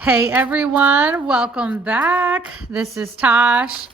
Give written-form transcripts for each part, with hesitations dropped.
Hey everyone, welcome back. This is Tosh.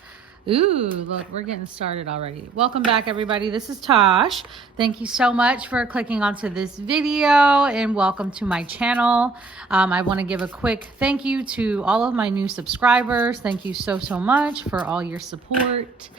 Ooh, look, we're getting started already. Welcome back everybody. This is Tosh. Thank you so much for clicking onto this video and welcome to my channel. I want to give a quick thank you to all of my new subscribers. Thank you so much for all your support.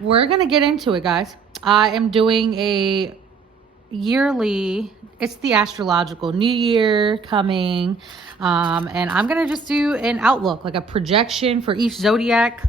We're going to get into it, guys. I am doing a yearly, it's the astrological new year coming, and I'm gonna just do an outlook, like a projection for each zodiac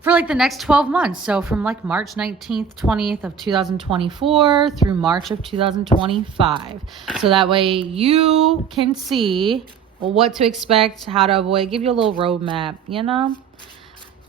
for like the next 12 months. So from like March 19th 20th of 2024 through March of 2025, so that way you can see what to expect, how to avoid, give you a little roadmap, you know,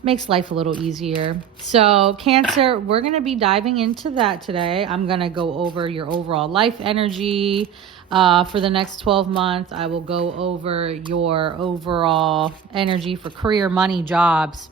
makes life a little easier. So Cancer, we're going to be diving into that today. I'm going to go over your overall life energy for the next 12 months. I will go over your overall energy for career, money, jobs,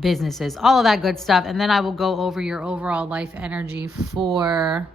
businesses, all of that good stuff. And then I will go over your overall life energy for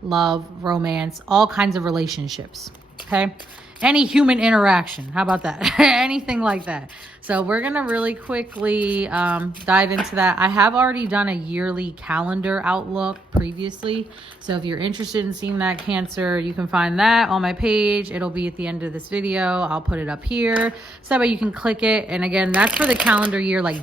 love, romance, all kinds of relationships. Okay. Any human interaction. How about that? Anything like that. So we're going to really quickly dive into that. I have already done a yearly calendar outlook previously. So if you're interested in seeing that, Cancer, you can find that on my page. It'll be at the end of this video. I'll put it up here so that way you can click it. And again, that's for the calendar year, like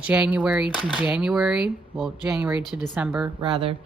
January to January. Well, January to December, rather.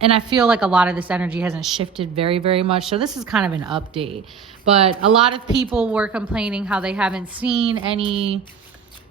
And I feel like a lot of this energy hasn't shifted very much. So this is kind of an update. But a lot of people were complaining how they haven't seen any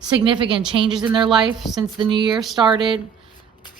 significant changes in their life since the new year started.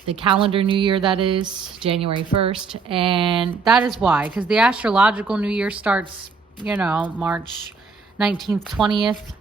The calendar new year, that is, January 1st. And that is why. Because the astrological new year starts, you know, March 19th, 20th.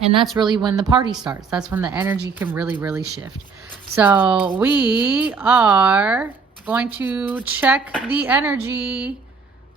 And that's really when the party starts. That's when the energy can really shift. So we are going to check the energy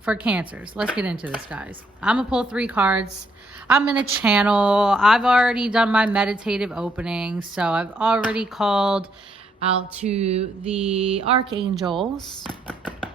for Cancers. Let's get into this, guys. I'm gonna pull 3 cards. I'm gonna channel. I've already done my meditative opening, so I've already called out to the archangels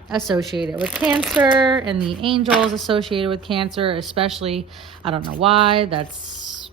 associated with Cancer and the angels associated with Cancer, especially, I don't know why, that's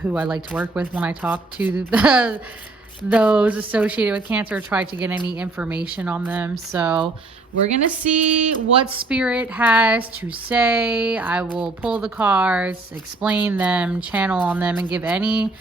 who I like to work with when I talk to those associated with Cancer, try to get any information on them. So we're gonna see what Spirit has to say. I will pull the cards, explain them, channel on them, and give any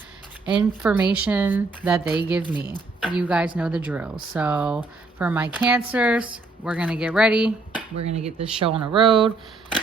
information that they give me. You guys know the drill. So for my Cancers, we're gonna get ready. We're gonna get this show on the road.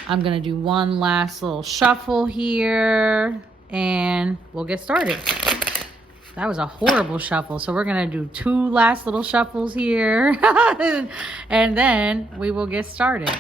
I'm gonna do one last little shuffle here and we'll get started. That was a horrible shuffle. So we're going to do 2 last little shuffles here. And then we will get started.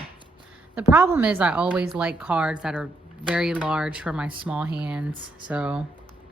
The problem is I always like cards that are very large for my small hands. So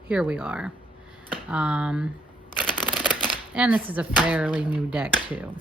here we are. And this is a fairly new deck too.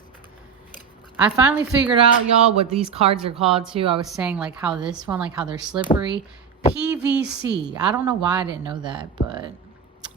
I finally figured out, y'all, what these cards are called too. I was saying like how this one, like how they're slippery. PVC. I don't know why I didn't know that, but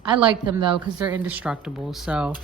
I like them though because they're indestructible. So,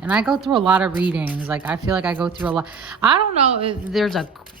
and I go through a lot of readings. Like I feel like I go through a lot. I don't know if there's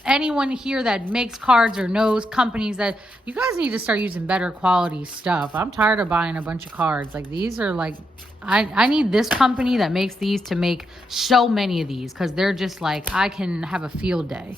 anyone here that makes cards or knows companies that you guys need to start using better quality stuff. I'm tired of buying a bunch of cards. Like these are like, I need this company that makes these to make so many of these because they're just like, I can have a field day.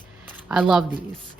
I love these.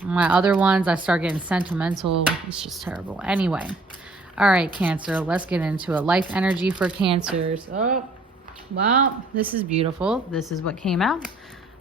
My other ones, I start getting sentimental. It's just terrible. Anyway. All right, Cancer, let's get into it. Life energy for Cancers. Oh, well, this is beautiful. This is what came out.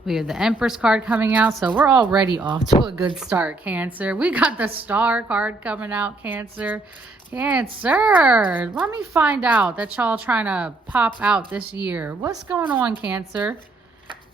We have the Empress card coming out, so we're already off to a good start, Cancer. We got the Star card coming out, Cancer. Cancer, let me find out that y'all trying to pop out this year. What's going on, Cancer?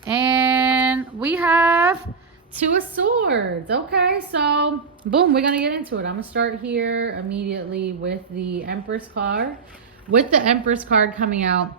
And we have 2 of Swords. Okay, so boom, we're gonna get into it. I'm gonna start here immediately with the Empress card. With the Empress card coming out,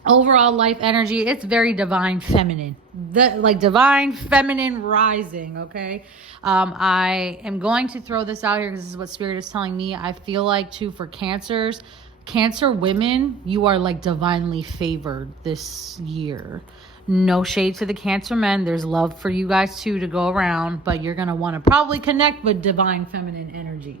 overall life energy, it's very divine feminine. Like divine feminine rising. Okay, I am going to throw this out here because this is what Spirit is telling me. I feel like too for Cancers, Cancer women, you are like divinely favored this year. No shade to the Cancer men. There's love for you guys too to go around, but you're going to want to probably connect with divine feminine energy.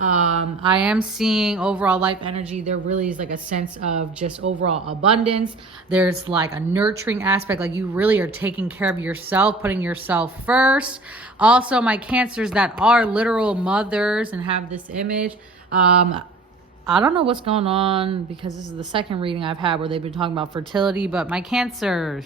I am seeing overall life energy. There really is like a sense of just overall abundance. There's like a nurturing aspect. Like you really are taking care of yourself, putting yourself first. Also, my Cancers that are literal mothers and have this image. I don't know what's going on because this is the second reading I've had where they've been talking about fertility, but my Cancers,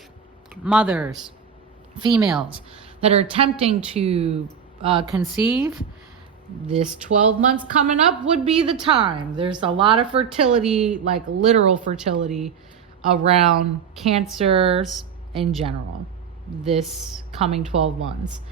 mothers, females that are attempting to conceive, this 12 months coming up would be the time. There's a lot of fertility, like literal fertility around Cancers in general this coming 12 months.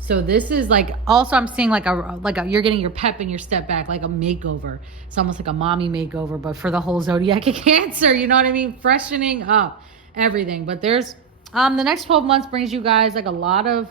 So this is like, also I'm seeing like a you're getting your pep and your step back, like a makeover. It's almost like a mommy makeover, but for the whole zodiac of Cancer, you know what I mean? Freshening up everything. But there's the next 12 months brings you guys like a lot of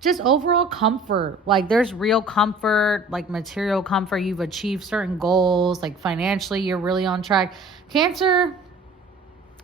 just overall comfort. Like there's real comfort, like material comfort. You've achieved certain goals, like financially you're really on track. Cancer,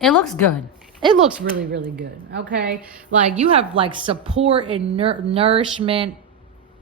it looks good. It looks really, really good. Okay. Like you have like support and nourishment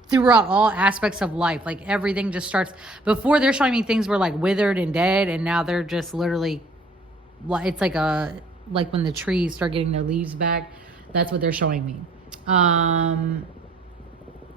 throughout all aspects of life. Like everything just starts, before they're showing me things were like withered and dead, and now they're just literally, it's like when the trees start getting their leaves back. That's what they're showing me.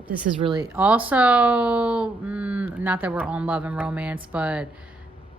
This is really also not that we're on love and romance, but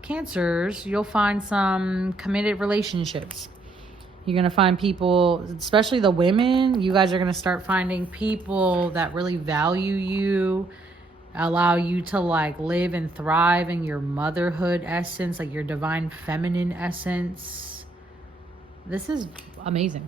Cancers, you'll find some committed relationships. You're going to find people, especially the women, you guys are going to start finding people that really value you, allow you to like live and thrive in your motherhood essence, like your divine feminine essence. This is amazing.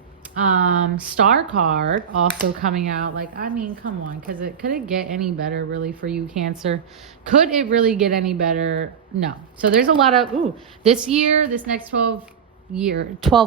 Star card also coming out. Like, I mean, come on, because could it get any better really for you, Cancer? Could it really get any better? No. So there's a lot of this year, this next 12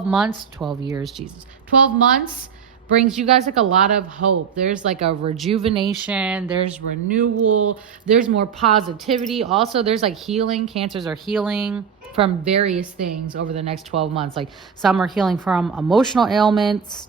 months, 12 years, Jesus, 12 months brings you guys like a lot of hope. There's like a rejuvenation, there's renewal, there's more positivity. Also, there's like healing. Cancers are healing from various things over the next 12 months. Like some are healing from emotional ailments,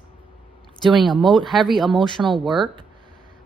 doing heavy emotional work.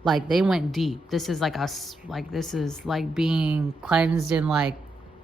Like they went deep. This is this is like being cleansed in like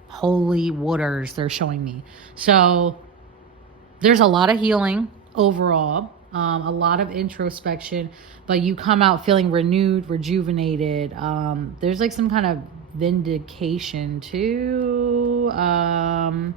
holy waters, they're showing me. So there's a lot of healing overall, a lot of introspection, but you come out feeling renewed, rejuvenated. There's like some kind of vindication too. I'm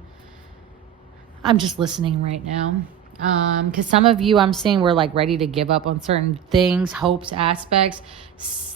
just listening right now. Because some of you I'm seeing were like ready to give up on certain things, hopes, aspects.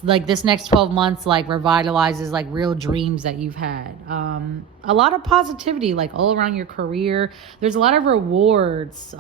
Like this next 12 months like revitalizes like real dreams that you've had. A lot of positivity like all around your career. There's a lot of rewards.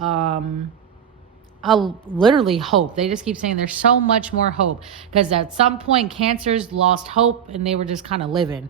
Literally hope. They just keep saying there's so much more hope, because at some point Cancers lost hope and they were just kind of living.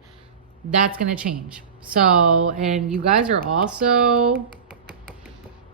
That's gonna change. So, and you guys are also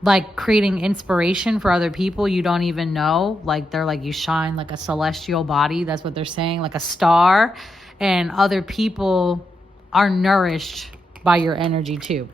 like creating inspiration for other people you don't even know. Like they're like, you shine like a celestial body. That's what they're saying, like a star, and other people are nourished by your energy too.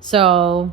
So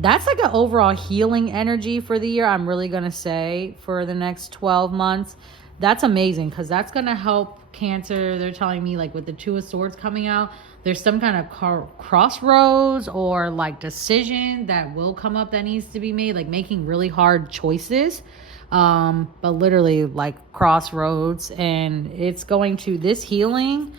that's like an overall healing energy for the year, I'm really going to say, for the next 12 months. That's amazing, because that's going to help Cancer. They're telling me like with the Two of Swords coming out, there's some kind of crossroads or like decision that will come up that needs to be made, like making really hard choices, but literally like crossroads. And it's going to, this healing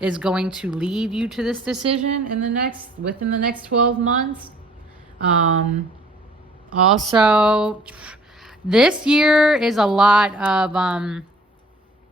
is going to lead you to this decision within the next 12 months. Also, this year is a lot of,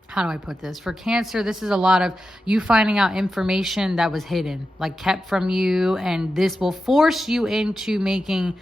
how do I put this? For Cancer, this is a lot of you finding out information that was hidden, like kept from you, and this will force you into making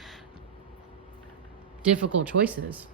difficult choices.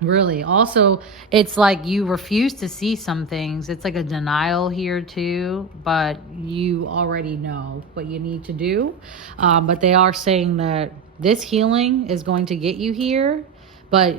Really. Also, it's like you refuse to see some things. It's like a denial here too, but you already know what you need to do. But they are saying that this healing is going to get you here, but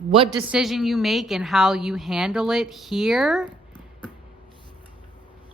what decision you make and how you handle it here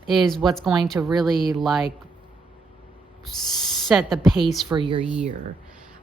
is what's going to really like set the pace for your year.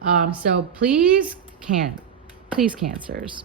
So please Cancers.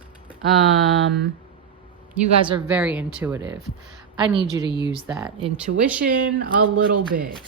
You guys are very intuitive. I need you to use that intuition a little bit.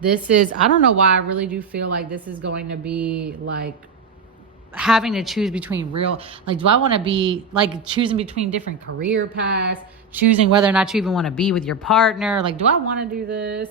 This is, I don't know why I really do feel like this is going to be like having to choose between real, like, do I want to be like choosing between different career paths, choosing whether or not you even want to be with your partner. Like, do I want to do this?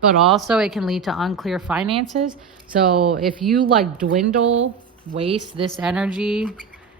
But also it can lead to unclear finances. So if you like waste this energy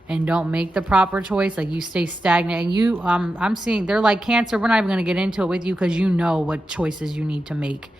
and don't make the proper choice, like you stay stagnant and you, I'm seeing, they're like, Cancer, we're not even going to get into it with you because you know what choices you need to make.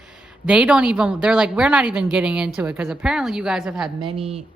They're like, we're not even getting into it because apparently you guys have had many,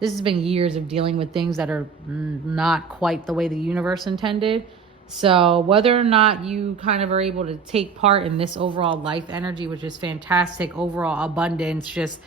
this has been years of dealing with things that are not quite the way the universe intended. So whether or not you kind of are able to take part in this overall life energy, which is fantastic, overall abundance, just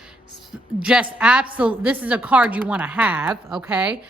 absolute, this is a card you want to have, okay?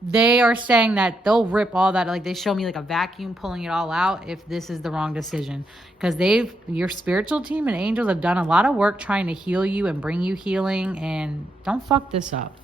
They are saying that they'll rip all that, like they show me like a vacuum pulling it all out if this is the wrong decision. Because your spiritual team and angels have done a lot of work trying to heal you and bring you healing, and don't fuck this up.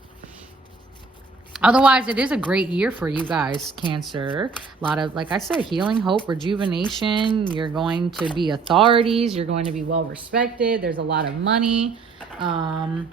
Otherwise, it is a great year for you guys, Cancer. A lot of, like I said, healing, hope, rejuvenation. You're going to be authorities. You're going to be well respected. There's a lot of money. A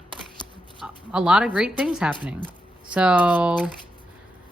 lot of great things happening. So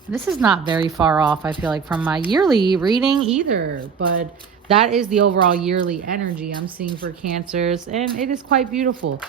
this is not very far off, I feel like, from my yearly reading either. But that is the overall yearly energy I'm seeing for Cancers, and it is quite beautiful.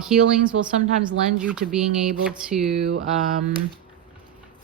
Healings will sometimes lend you to being able to...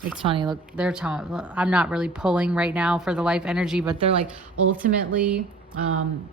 it's funny, look, they're telling, I'm not really pulling right now for the life energy, but they're like, ultimately,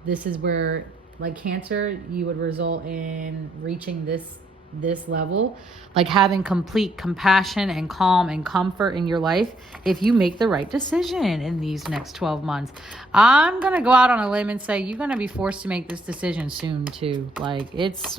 this is where, like Cancer, you would result in reaching this level, like having complete compassion and calm and comfort in your life if you make the right decision in these next 12 months. I'm going to go out on a limb and say you're going to be forced to make this decision soon too. Like it's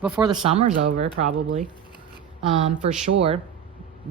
before the summer's over, probably. For sure,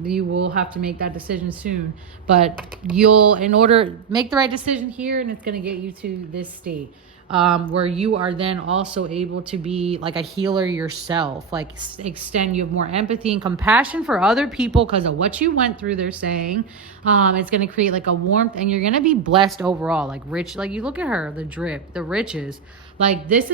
you will have to make that decision soon, but make the right decision here, and it's going to get you to this state, where you are then also able to be like a healer yourself, like you have more empathy and compassion for other people because of what you went through. They're saying, it's going to create like a warmth, and you're going to be blessed overall, like rich, like you look at her, the drip, the riches, like this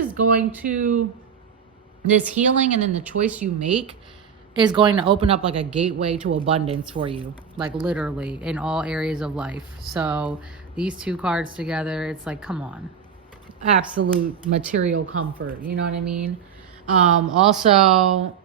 healing, and then the choice you make is going to open up like a gateway to abundance for you, like literally in all areas of life. So these two cards together, it's like, come on, absolute material comfort. You know what I mean? Also,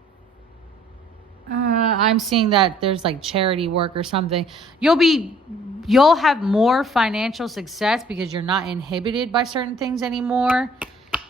I'm seeing that there's like charity work or something. You'll have more financial success because you're not inhibited by certain things anymore.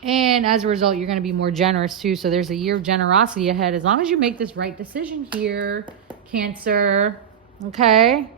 And as a result, you're going to be more generous too. So there's a year of generosity ahead as long as you make this right decision here, Cancer. Okay.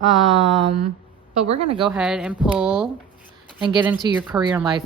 But we're going to go ahead and pull and get into your career and life,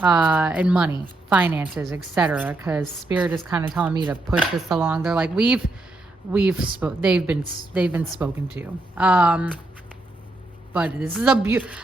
and money, finances, etc. Because Spirit is kind of telling me to push this along. They're like, they've been spoken to. But this is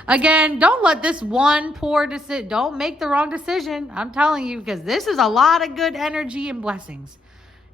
again, don't let this one poor decision, don't make the wrong decision. I'm telling you, because this is a lot of good energy and blessings.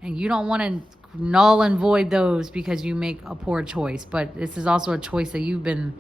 And you don't want to null and void those because you make a poor choice. But this is also a choice that you've been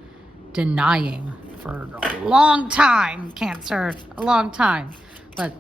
denying for a long time, Cancer, a long time. But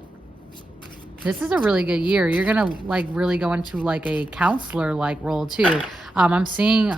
this is a really good year. You're going to like really go into like a counselor like role too. I'm seeing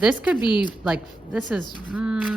this could be like, this is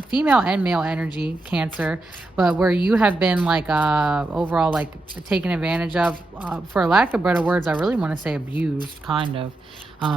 female and male energy, Cancer, but where you have been like overall like taken advantage of, for lack of better words, I really want to say abused kind of,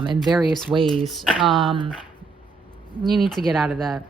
in various ways. You need to get out of that.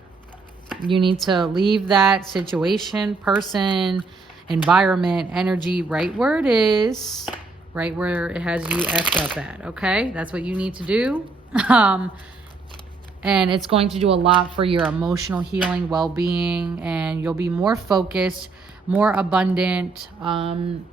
You need to leave that situation, person, environment, energy right where it is, right where it has you effed up at. Okay, that's what you need to do. And it's going to do a lot for your emotional healing, well-being, and you'll be more focused, more abundant.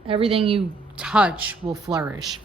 Everything you touch will flourish.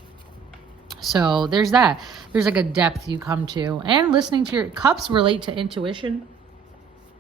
So there's that. There's like a depth you come to, and listening to your cups relate to intuition.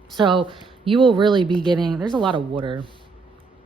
So You will really be getting, there's a lot of water.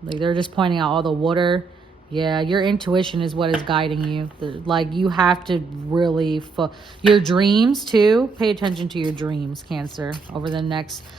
Like they're just pointing out all the water. Yeah, your intuition is what is guiding you. Like you have to really, your dreams too. Pay attention to your dreams, Cancer.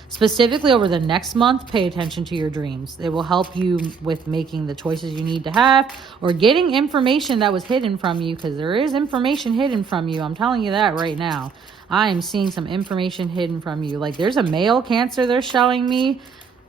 Specifically over the next month, pay attention to your dreams. It will help you with making the choices you need to have or getting information that was hidden from you, because there is information hidden from you. I'm telling you that right now. I am seeing some information hidden from you. Like there's a male, Cancer, they're showing me.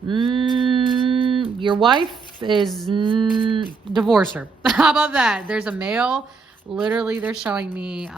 Your wife is divorce her. How about that? There's a male, literally they're showing me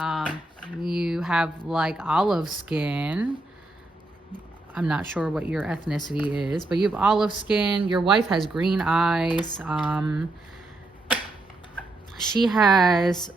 you have like olive skin. I'm not sure what your ethnicity is, but you have olive skin. Your wife has green eyes. She has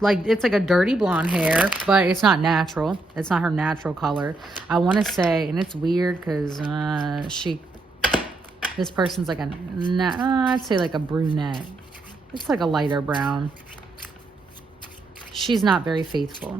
like, it's like a dirty blonde hair, but it's not natural. It's not her natural color. I want to say, and it's weird because this person's like I'd say like a brunette. It's like a lighter brown. She's not very faithful.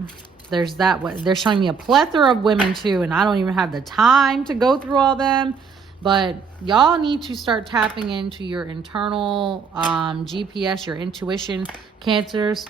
There's that. They're showing me a plethora of women too, and I don't even have the time to go through all them. But y'all need to start tapping into your internal GPS, your intuition, Cancers.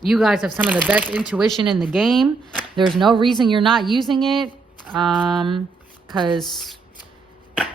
You guys have some of the best intuition in the game. There's no reason you're not using it, because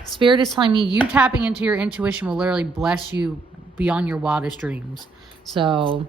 Spirit is telling me you tapping into your intuition will literally bless you beyond your wildest dreams. So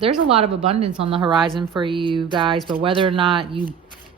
there's a lot of abundance on the horizon for you guys, but whether or not you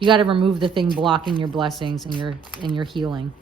got to remove the thing blocking your blessings and your healing.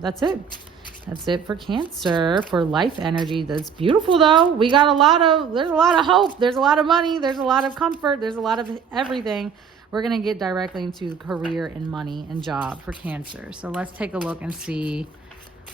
That's it. That's it for Cancer, for life energy. That's beautiful though. There's a lot of hope. There's a lot of money. There's a lot of comfort. There's a lot of everything. We're going to get directly into career and money and job for Cancer. So let's take a look and see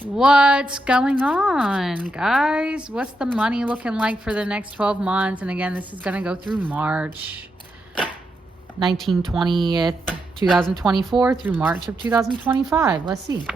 what's going on, guys. What's the money looking like for the next 12 months? And again, this is going to go through March 1920th, 2024 through March of 2025. Let's see.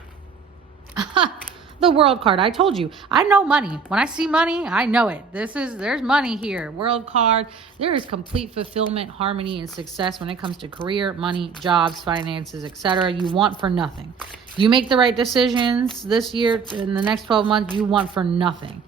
The World card. I told you, I know money. When I see money, I know it. There's money here. World card. There is complete fulfillment, harmony, and success when it comes to career, money, jobs, finances, etc. You want for nothing. You make the right decisions this year, in the next 12 months, you want for nothing.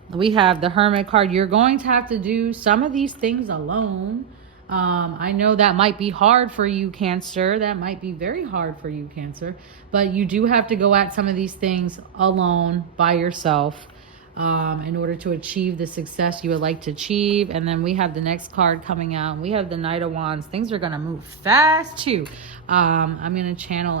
We have the Hermit card. You're going to have to do some of these things alone. I know that might be hard for you, Cancer. That might be very hard for you, Cancer. But you do have to go at some of these things alone, by yourself, in order to achieve the success you would like to achieve. And then we have the next card coming out. We have the Knight of Wands. Things are going to move fast, too. I'm going to channel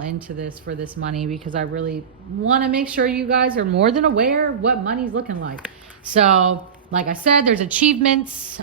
into this for this money because I really want to make sure you guys are more than aware of what money's looking like. So like I said, there's achievements,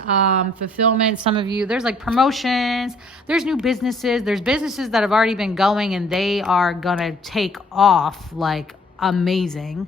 fulfillment. Some of you, there's like promotions, there's new businesses, there's businesses that have already been going and they are going to take off like amazing.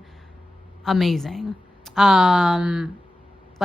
Like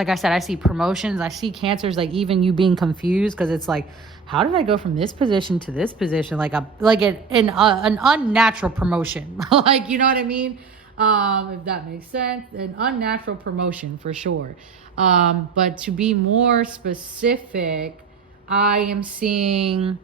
I said, I see promotions. I see Cancers, like even you being confused because it's like, how did I go from this position to this position? Like an unnatural promotion. Like, you know what I mean? If that makes sense, an unnatural promotion for sure. But to be more specific, I am seeing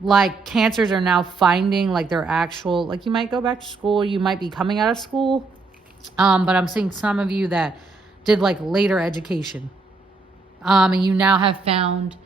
like Cancers are now finding like their actual, like you might go back to school, you might be coming out of school. But I'm seeing some of you that did like later education. And you now have found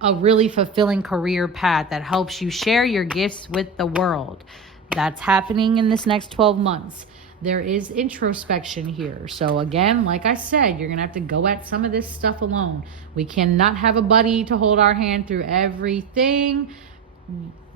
a really fulfilling career path that helps you share your gifts with the world. That's happening in this next 12 months. There is introspection here. So again, like I said, you're going to have to go at some of this stuff alone. We cannot have a buddy to hold our hand through everything.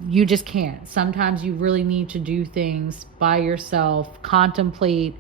You just can't. Sometimes you really need to do things by yourself, contemplate,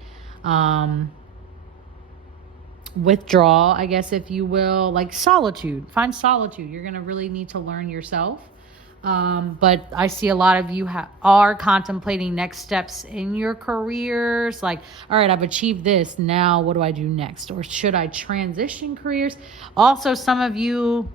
withdraw, I guess, if you will, like solitude. Find solitude. You're going to really need to learn yourself. But I see a lot of you are contemplating next steps in your careers. Like, all right, I've achieved this. Now what do I do next? Or should I transition careers? Also, some of you,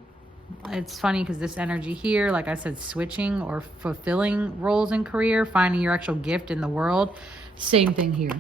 it's funny because this energy here, like I said, switching or fulfilling roles in career, finding your actual gift in the world. Same thing here.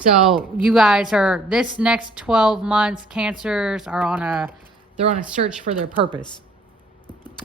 So you guys are, this next 12 months, Cancers they're on a search for their purpose.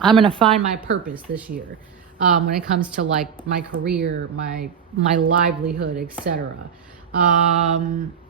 I'm going to find my purpose this year. when it comes to like my career, my livelihood, etc.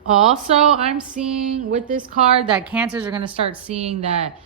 Also, I'm seeing with this card that Cancers are going to start seeing that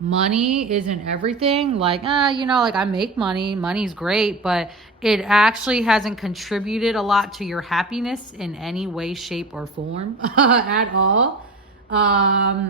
money isn't everything. Like, like I make money. Money's great, but it actually hasn't contributed a lot to your happiness in any way, shape, or form at all.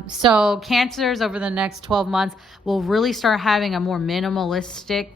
So Cancers over the next 12 months will really start having a more minimalistic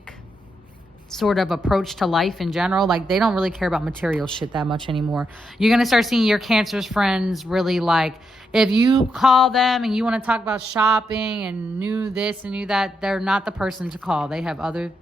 sort of approach to life in general. Like they don't really care about material shit that much anymore. You're going to start seeing your Cancers friends really like, if you call them and you want to talk about shopping and new this and new that, they're not the person to call. They have other,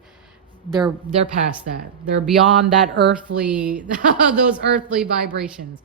they're past that. They're beyond that earthly, those earthly vibrations.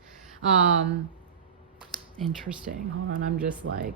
Interesting. Hold on. I'm just like,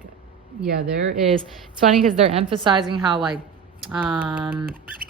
yeah, there is. It's funny because they're emphasizing how like,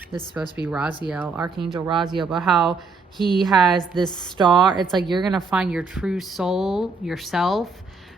this is supposed to be Raziel, Archangel Raziel, but how he has this star. It's like you're going to find your true soul, yourself.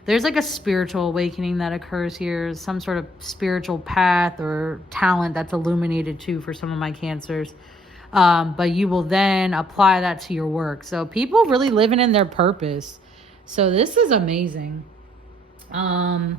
There's like a spiritual awakening that occurs here, some sort of spiritual path or talent that's illuminated too for some of my Cancers. But you will then apply that to your work. So people really living in their purpose. So this is amazing. And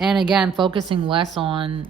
again, focusing less on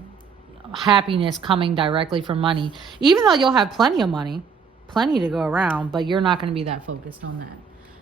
happiness coming directly from money, even though you'll have plenty of money, plenty to go around, but you're not going to be that focused on that.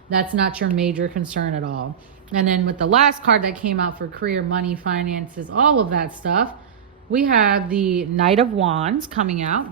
That's not your major concern at all. And then with the last card that came out for career, money, finances, all of that stuff, we have the Knight of Wands coming out,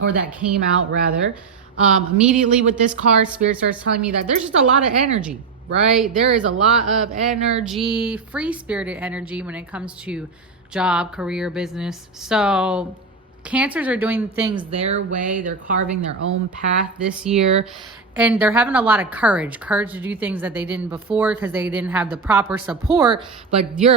or that came out rather. Immediately with this card, Spirit starts telling me that there's just a lot of energy, right? There is a lot of energy, free-spirited energy when it comes to job, career, business. So Cancers are doing things their way. They're carving their own path this year. And they're having a lot of courage to do things that they didn't before because they didn't have the proper support. But you're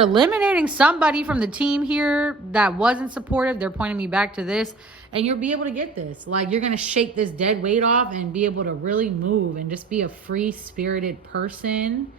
eliminating somebody from the team here that wasn't supportive. They're pointing me back to this. And you'll be able to get this. Like, you're going to shake this dead weight off and be able to really move and just be a free-spirited person.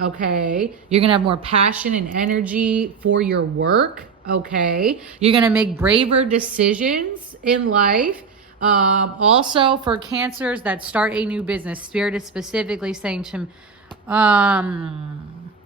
Okay. You're going to have more passion and energy for your work. Okay. You're going to make braver decisions in life. Also for Cancers that start a new business, Spirit is specifically saying to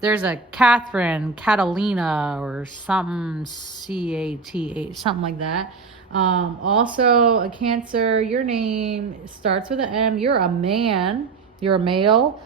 there's a Catalina or something, CATH, something like that. Also a Cancer, your name starts with an M. You're a man. You're a male.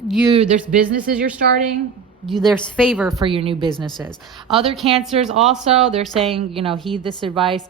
There's businesses you're starting. There's favor for your new businesses. Other Cancers also, they're saying, heed this advice.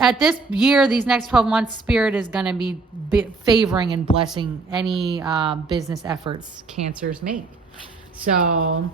At this year, these next 12 months, Spirit is going to be favoring and blessing any business efforts Cancers make. So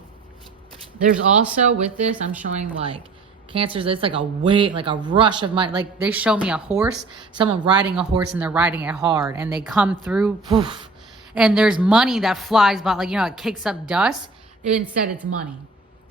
there's also with this, I'm showing like Cancers, it's like a weight, like a rush of money. Like they show me a horse, someone riding a horse and they're riding it hard and they come through, poof, and there's money that flies by, like, it kicks up dust. Instead, it's money.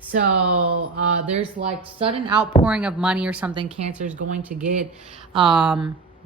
So there's like sudden outpouring of money or something Cancer is going to get,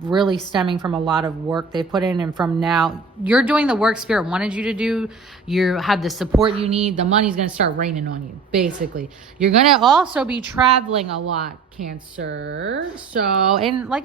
really stemming from a lot of work they put in. And from now, you're doing the work Spirit wanted you to do. You have the support you need. The money's going to start raining on you, basically. You're going to also be traveling a lot, Cancer. So, and like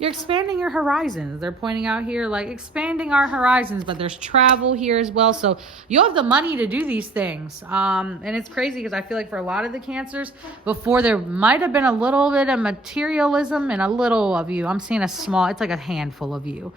you're expanding your horizons. They're pointing out here, like expanding our horizons, but there's travel here as well. So you'll have the money to do these things. And it's crazy because I feel like for a lot of the Cancers, before there might have been a little bit of materialism and a little of you. I'm seeing it's like a handful of you.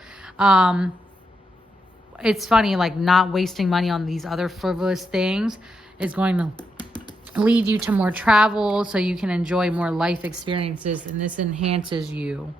It's funny, like not wasting money on these other frivolous things is going to lead you to more travel so you can enjoy more life experiences. And this enhances you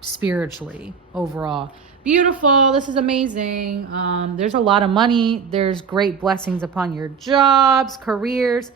spiritually overall. Beautiful. This is amazing. There's a lot of money. There's great blessings upon your jobs, careers.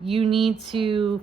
You need to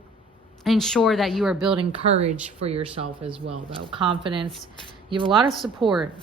ensure that you are building courage for yourself as well, though. Confidence. You have a lot of support.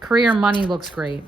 Career, money looks great.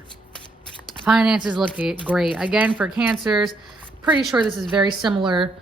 Finances look great. Again, for Cancers, pretty sure this is very similar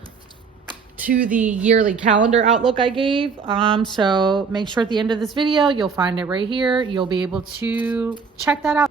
to the yearly calendar outlook I gave. So make sure at the end of this video, you'll find it right here. You'll be able to check that out.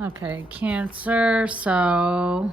Okay, Cancer. So,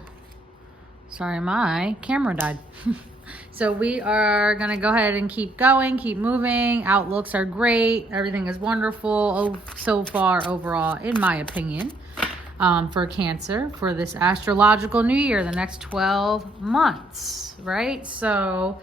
sorry, my camera died. So we are going to go ahead and keep going, keep moving. Outlooks are great. Everything is wonderful so far overall, in my opinion, for Cancer, for this astrological new year, the next 12 months, right? So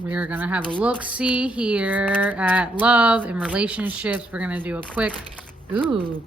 we're going to have a look-see here at love and relationships. We're going to do a quick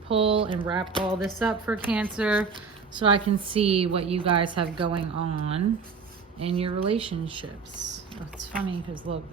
pull and wrap all this up for Cancer so I can see what you guys have going on in your relationships. It's funny because look,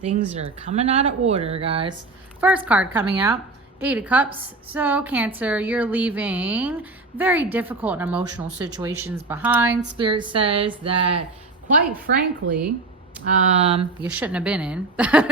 things are coming out of order, guys. First card coming out, 8 of Cups. So Cancer, you're leaving very difficult and emotional situations behind. Spirit says that, quite frankly, you shouldn't have been in,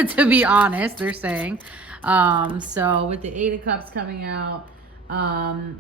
to be honest, they're saying. So with the 8 of Cups coming out,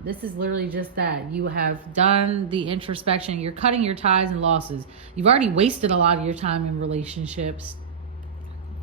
this is literally just that. You have done the introspection. You're cutting your ties and losses. You've already wasted a lot of your time in relationships.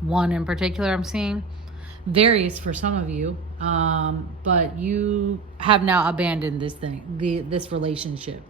One in particular I'm seeing. Varies for some of you. But you have now abandoned this relationship.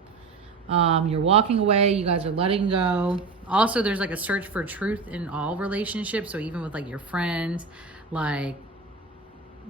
You're walking away. You guys are letting go. Also, there's like a search for truth in all relationships. So even with like your friends, like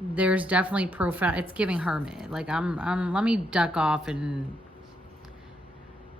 there's definitely profound, it's giving hermit. Like let me duck off and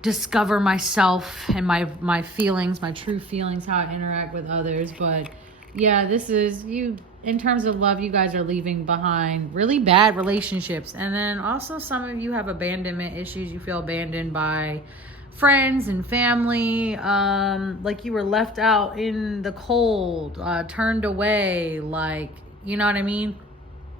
discover myself and my feelings, my true feelings, how I interact with others. But yeah, this is you. In terms of love, you guys are leaving behind really bad relationships. And then also some of you have abandonment issues. You feel abandoned by friends and family. Like you were left out in the cold, turned away, like, you know what I mean?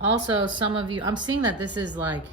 Also, some of you, I'm seeing that this is like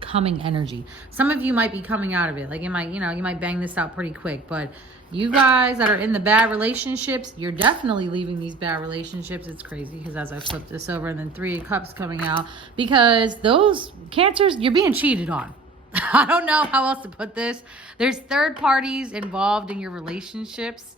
coming energy. Some of you might be coming out of it. Like it might, you might bang this out pretty quick, but you guys that are in the bad relationships, you're definitely leaving these bad relationships. It's crazy because as I flip this over and then 3 of Cups coming out, because those Cancers, you're being cheated on. I don't know how else to put this. There's third parties involved in your relationships.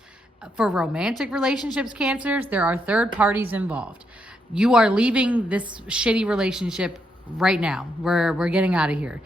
For romantic relationships, Cancers, there are third parties involved. You are leaving this shitty relationship right now. We're getting out of here.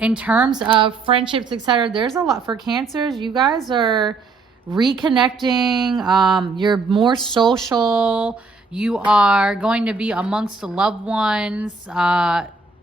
In terms of friendships, etc., there's a lot for Cancers. You guys are reconnecting. You're more social. You are going to be amongst the loved ones.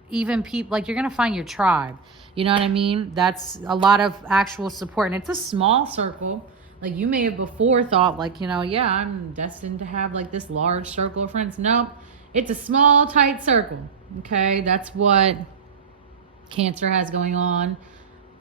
Even people, like you're going to find your tribe. You know what I mean? That's a lot of actual support. And it's a small circle. Like you may have before thought like, yeah, I'm destined to have like this large circle of friends. Nope. It's a small, tight circle. Okay. That's what Cancer has going on.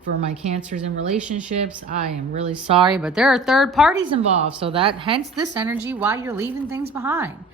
For my Cancers in relationships, I am really sorry, but there are third parties involved. So that hence this energy while you're leaving things behind.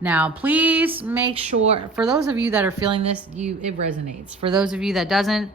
Now, please make sure, for those of you that are feeling this, it resonates. For those of you that doesn't,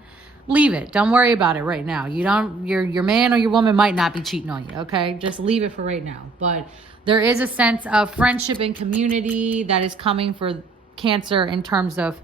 leave it. Don't worry about it right now. Your man or your woman might not be cheating on you, okay? Just leave it for right now. But there is a sense of friendship and community that is coming for Cancer in terms of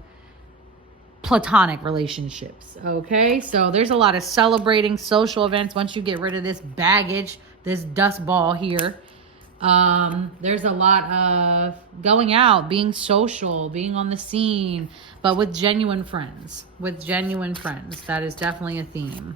platonic relationships, okay? So there's a lot of celebrating social events once you get rid of this baggage, this dust ball here. There's a lot of going out, being social, being on the scene, but with genuine friends. That is definitely a theme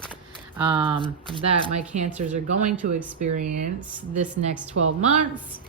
that my Cancers are going to experience this next 12 months.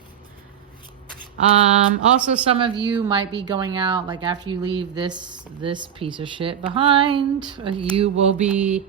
Also, some of you might be going out, like after you leave this piece of shit behind, you will be,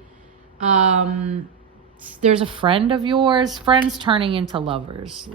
there's a friend of yours, friends turning into lovers.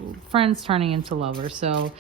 So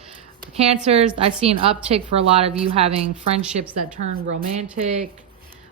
Cancers, I see an uptick for a lot of you having friendships that turn romantic,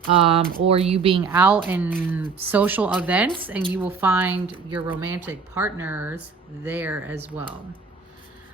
or you being out in social events and you will find your romantic partners there as well.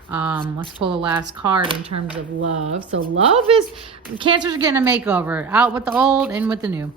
Let's pull the last card in terms of love. So love is, Cancers are getting a makeover. Out with the old, in with the new.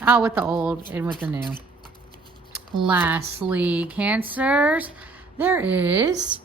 Out with the old, in with the new. Lastly, Cancers, there is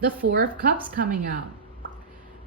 the 4 of Cups coming out.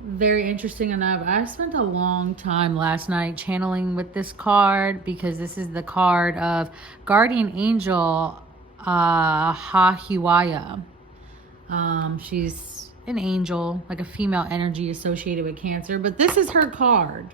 Very interesting enough. I spent a long time last night channeling with this card because this is the card of Guardian Angel Hahiwaya. She's an angel, like a female energy associated with Cancer, but this is her card.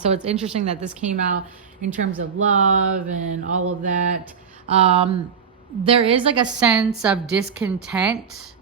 So it's interesting that this came out in terms of love and all of that. There is like a sense of discontent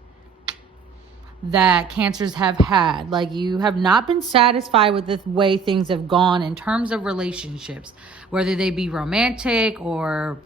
that Cancers have had. Like, you have not been satisfied with the way things have gone in terms of relationships, whether they be romantic or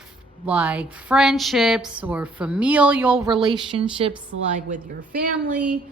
like friendships or familial relationships, like with your family.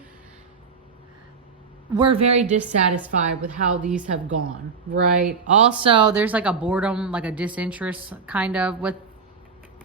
We're very dissatisfied with how these have gone, right? Also, there's like a boredom, like a disinterest kind of with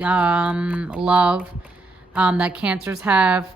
love that Cancers have.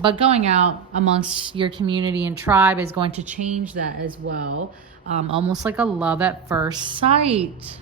But going out amongst your community and tribe is going to change that as well. Almost like a love at first sight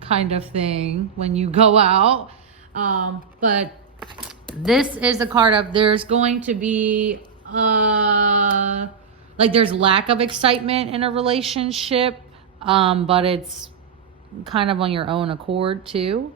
kind of thing when you go out. But this is a card of, there's going to be like there's lack of excitement in a relationship, but it's kind of on your own accord too.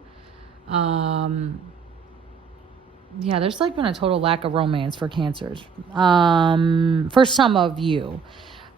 Yeah, there's like been a total lack of romance for Cancers. For some of you.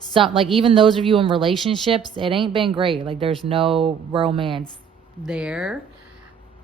So, like, even those of you in relationships, it ain't been great. Like, there's no romance there.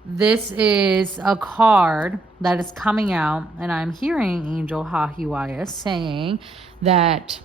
This is a card that is coming out, and I'm hearing Angel Hahiwaya saying that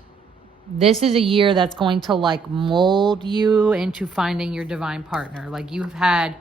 this is a year that's going to like mold you into finding your divine partner. Like, you've had,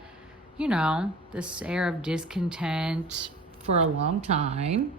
you know, this air of discontent for a long time.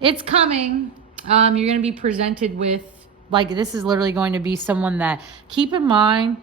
It's coming. You're going to be presented with, like, this is literally going to be someone that, keep in mind,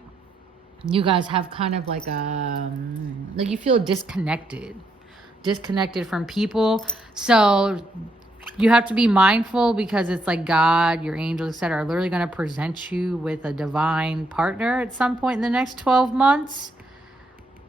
you guys have kind of like like you feel disconnected from people. So you have to be mindful, because it's like God, your angels, etc., are literally going to present you with a divine partner at some point in the next 12 months.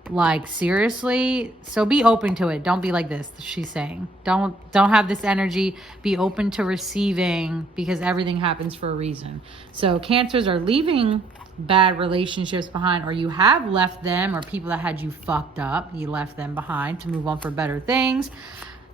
Like, seriously. So be open to it. Don't be like this, she's saying. Don't have this energy. Be open to receiving, because everything happens for a reason. So Cancers are leaving bad relationships behind, or you have left them, or people that had you fucked up, you left them behind to move on for better things.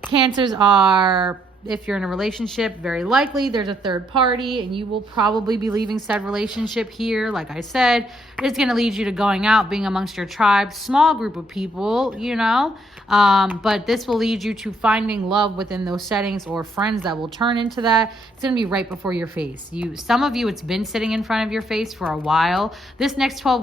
Cancers are, if you're in a relationship, very likely there's a third party, and you will probably be leaving said relationship here. Like I said, it's going to lead you to going out, being amongst your tribe, small group of people, you know. But this will lead you to finding love within those settings, or friends that will turn into that. It's going to be right before your face. Some of you, it's been sitting in front of your face for a while. This next 12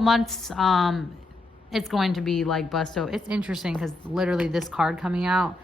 months, it's going to be like busto. It's interesting, because literally this card coming out,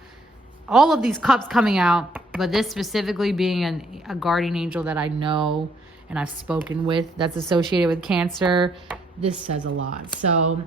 all of these cups coming out, but this specifically being a guardian angel that I know and I've spoken with, that's associated with Cancer, this says a lot. So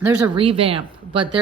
there's a revamp, but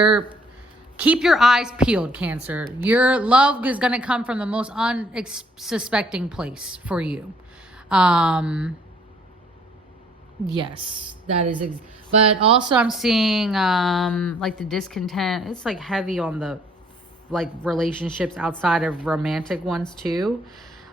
keep your eyes peeled, Cancer. Your love is going to come from the most unsuspecting place for you. Yes, that is. But also I'm seeing like the discontent. It's like heavy on the like relationships outside of romantic ones too.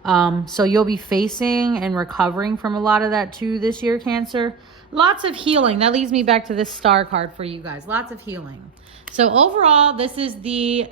So you'll be facing and recovering from a lot of that too this year, Cancer. Lots of healing. That leads me back to this star card for you guys. Lots of healing. So overall, this is the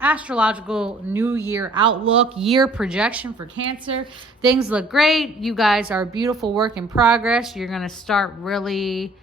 astrological new year outlook, year projection for Cancer. Things look great. You guys are a beautiful work in progress. You're going to start really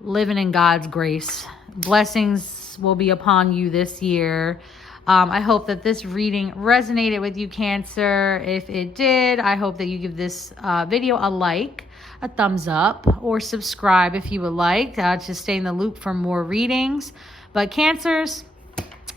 living in God's grace. Blessings will be upon you this year. I hope that this reading resonated with you, Cancer. If it did, I hope that you give this video a like, a thumbs up, or subscribe if you would like to stay in the loop for more readings. But Cancers,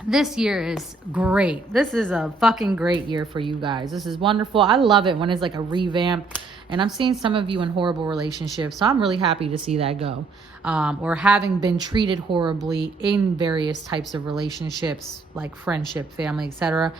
this year is great. This is a fucking great year for you guys. This is wonderful. I love it when it's like a revamp. And I'm seeing some of you in horrible relationships. So I'm really happy to see that go. Or having been treated horribly in various types of relationships, like friendship, family, etc.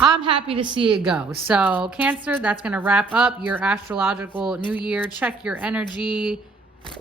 I'm happy to see it go. So Cancer, that's going to wrap up your astrological new year. Check your energy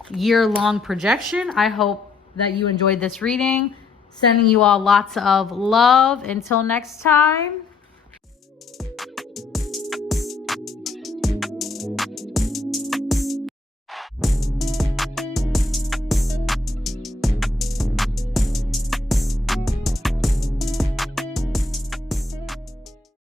year-long projection. I hope that you enjoyed this reading. Sending you all lots of love. Until next time.